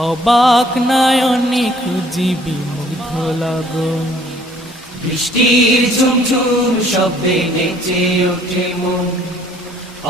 অবাক নয়নে খুঁজিবি মুগ্ধ লগন। বৃষ্টির ঝুমঝুম শব্দে নেচে ওঠে মন,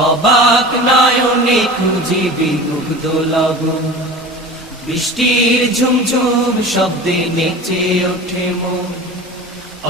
অবাক নয়নে খুঁজিবি মুগ্ধ লগন। বৃষ্টির ঝুমঝুম শব্দে নেচে ওঠে মন,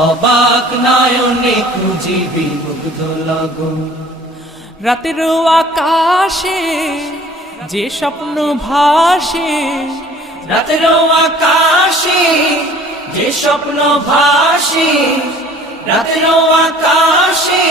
অবাক নয়নে খুঁজিবি মুগ্ধ লগন। রাতের আকাশে যে স্বপ্ন ভাসে, রাতের আকাশে যে স্বপ্ন ভাসে, রাতের আকাশে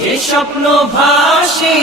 যে স্বপ্ন ভাসে,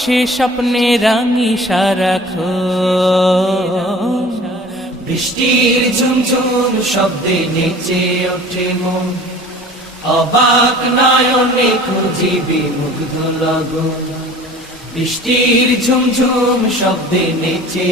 সে স্বপ্নে রাঙি সারাক্ষণ। বৃষ্টির ঝুমঝুম শব্দে নেচে ওঠে মন, অবাক নয়নে খুঁজিবি মুগ্ধ লগন। বৃষ্টির ঝুমঝুম শব্দে নেচে